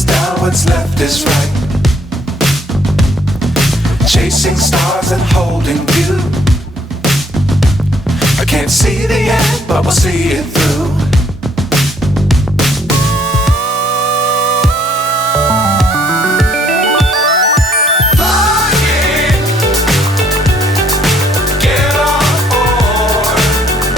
is down, what's left is right. Chasing stars and holding you. I can't see the end, but we'll see it through.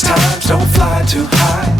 Times don't fly too high.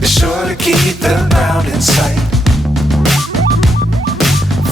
Be sure to keep the ground in sight.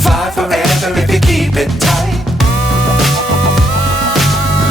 Fly forever if you keep it tight.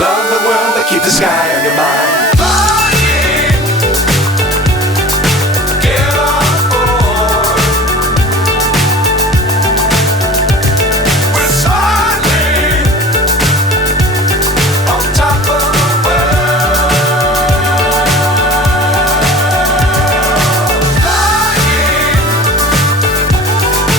Love the world but keep the sky on your mind.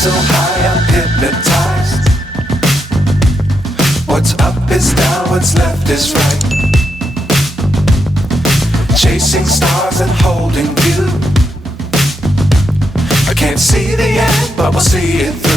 So high I'm hypnotized. What's up is down, what's left is right. Chasing stars and holding you. I can't see the end, but we'll see it through.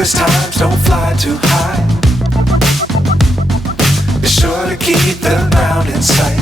Times don't fly too high. Be sure to keep the ground in sight.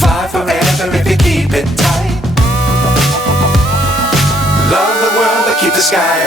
Fly forever if you keep it tight. Love the world but keep the sky